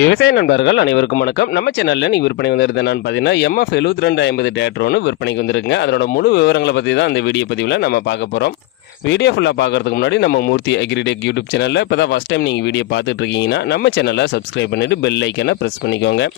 விவசாய நண்பர்கள் அனைவருக்கும் வணக்கம். நம்ம சேனலில் நீ விற்பனை வந்துருது என்னன்னு பார்த்தீங்கன்னா எம்எஃப் 7250 டிராக்டர் ஒன்று விற்பனைக்கு வந்துருக்குங்க. அதனோட முழு விவரங்களை பற்றி தான் இந்த வீடியோ பதிவில் நம்ம பார்க்க போகிறோம். வீடியோ ஃபுல்லாக பார்க்குறதுக்கு முன்னாடி நம்ம மூர்த்தி அக்ரிடெக் யூடியூப் சேனலில் இப்போ தான் ஃபஸ்ட் டைம் நீங்கள் வீடியோ பார்த்துட்டு இருக்கீங்கன்னா நம்ம சேனலை சப்ஸ்கிரைப் பண்ணிவிட்டு பெல் ஐக்கனை ப்ரெஸ் பண்ணிக்கோங்க.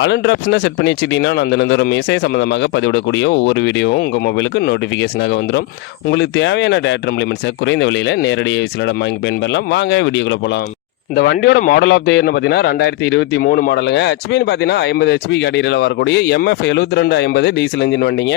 ஆல் அண்ட் ஆப்ஷனை செட் பண்ணி வச்சுக்கிட்டீங்கன்னா நான் தினந்தோறும் விவசாய சம்மந்தமாக பதிவிடக்கூடிய ஒவ்வொரு வீடியோவும் உங்கள் மொபைலுக்கு நோட்டிஃபிகேஷனாக வந்துடும். உங்களுக்கு தேவையான டிராக்டர் இம்ப்ளிமெண்ட்ஸை குறைந்த விலையில் நேரடியாக விசிலிடம் வாங்கி பயன்பெறலாம். வாங்க வீடியோக்குள்ளே போகலாம். இந்த வண்டியோட மாடல் ஆஃப் த இயர்னு பார்த்தீங்கன்னா 2023 மாடலுங்க. ஹெச்பின்னு பார்த்தீங்கன்னா 50 ஹெச்பி கேட்டகரியில் வரக்கூடிய எம்எஃப் 7250 டீசல் இன்ஜின் வண்டிங்க.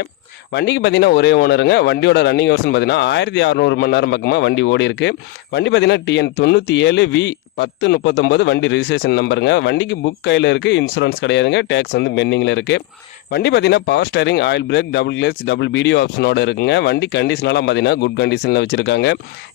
வண்டிக்கு பார்த்தீங்கன்னா ஒரே ஓனருங்க. வண்டியோட ரன்னிங் ஹவர்ஸ்னு பார்த்தீங்கன்னா 1600 மணி நேரம் பக்கமாக வண்டி ஓடி இருக்கு. வண்டி பார்த்தீங்கன்னா TN 97 V 1039 வண்டி ரிஜிஸ்ட்ரேஷன் நம்பருங்க. வண்டிக்கு புக் கையில் இருக்குது, இன்சூரன்ஸ் கிடையாதுங்க, டேக்ஸ் வந்து பெண்டிங்கில் இருக்குது. வண்டி பார்த்தீங்கன்னா power steering, oil break, double clutch, double BDO ஆப்ஷனோட இருக்குங்க. வண்டி கண்டிஷனெலாம் பார்த்தீங்கன்னா குட் கண்டிஷனில் வச்சுருக்காங்க.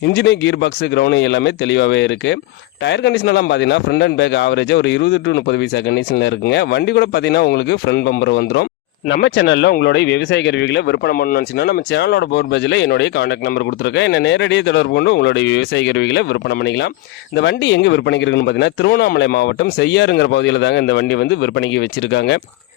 இன்ஜினு, கீர் பாக்ஸு, கிரவுண்டு எல்லாமே தெளிவாகவே இருக்குது. டயர் கண்டிஷனெலாம் பார்த்தீங்கன்னா ஃப்ரண்ட் அண்ட் பேக் ஆவரேஜாக ஒரு 20 to 30 பைசா கண்டிஷனில் இருக்குங்க. வண்டி கூட பார்த்தீங்கன்னா உங்களுக்கு ஃப்ரண்ட் பம்பர் வந்துடும். நம்ம சேனலில் உங்களுடைய விவசாய கருவிகளை விற்பனை பண்ணணும்னு நினச்சின்னா நம்ம சேனலோட போர்ட் பேஜில் என்னுடைய கான்டாக்ட் நம்பர் கொடுத்துருக்கேன். என்ன நேரடியாக தொடர்பு கொண்டு உங்களுடைய விவசாய கருவிகளை விற்பனை பண்ணிக்கலாம். இந்த வண்டி எங்கே விற்பனைக்கு இருக்குன்னு பார்த்தீங்கன்னா திருவண்ணாமலை மாவட்டம் செய்யாறுங்கிற பகுதியில் தாங்க இந்த வண்டி வந்து விற்பனைக்கு வச்சுருக்காங்க.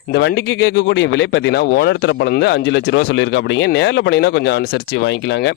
இந்த வண்டிக்கு கேட்கக்கூடிய விலை பார்த்தீங்கன்னா ஓனர் தரப்புலேருந்து 5 லட்ச ரூபா சொல்லியிருக்கா. அப்படிங்க நேரில் பண்ணிங்கன்னா கொஞ்சம் அனுசரித்து வாங்கிக்கலாங்க.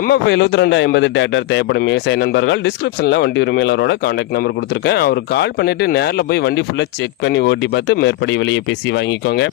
எம்எஃப் 7250 டிராக்டர் தேவைப்படும் விவசாய நண்பர்கள் டிஸ்கிரிப்ஷனில் வண்டி உரிமையாளரோட கான்டாக்ட் நம்பர் கொடுத்துருக்கேன். அவருக்கு கால் பண்ணிவிட்டு நேரில் போய் வண்டி ஃபுல்லாக செக் பண்ணி ஓட்டி பார்த்து மேற்படி விலையை பேசி வாங்கிக்கோங்க.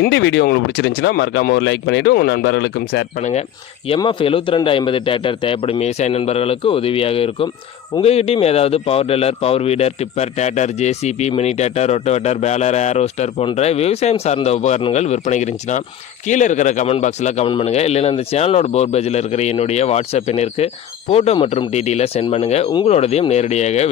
இந்த வீடியோ உங்களுக்கு பிடிச்சிருந்துச்சுன்னா மறக்காமல் ஒரு லைக் பண்ணிவிட்டு உங்கள் நண்பர்களுக்கும் ஷேர் பண்ணுங்கள். எம்எஃப் 7250 டிராக்டர் தேவைப்படும் விவசாய நண்பர்களுக்கு உதவியாக இருக்கும். உங்கள்கிட்டையும் ஏதாவது power tiller, power weeder, tipper, tractor, JCB, mini tractor, rotavator, baler, ஏரோஸ்டர் போன்ற விவசாயம் சார்ந்த உபகரணங்கள் விற்பனைக்கு இருந்துச்சுன்னா கீழே இருக்கிற கமெண்ட் பாக்ஸில் கமெண்ட் பண்ணுங்கள். இல்லைன்னா அந்த சேனலோட போர்ட் பேஜில் இருக்கிற என்னுடைய வாட்ஸ்அப் எண்ணிற்கு ஃபோட்டோ மற்றும் டீட்டெயிலை சென்ட் பண்ணுங்கள். உங்களோடதையும் நேரடியாக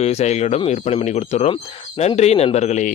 விவசாயிகளிடம் விற்பனை பண்ணி கொடுத்துட்றோம். நன்றி நண்பர்களே.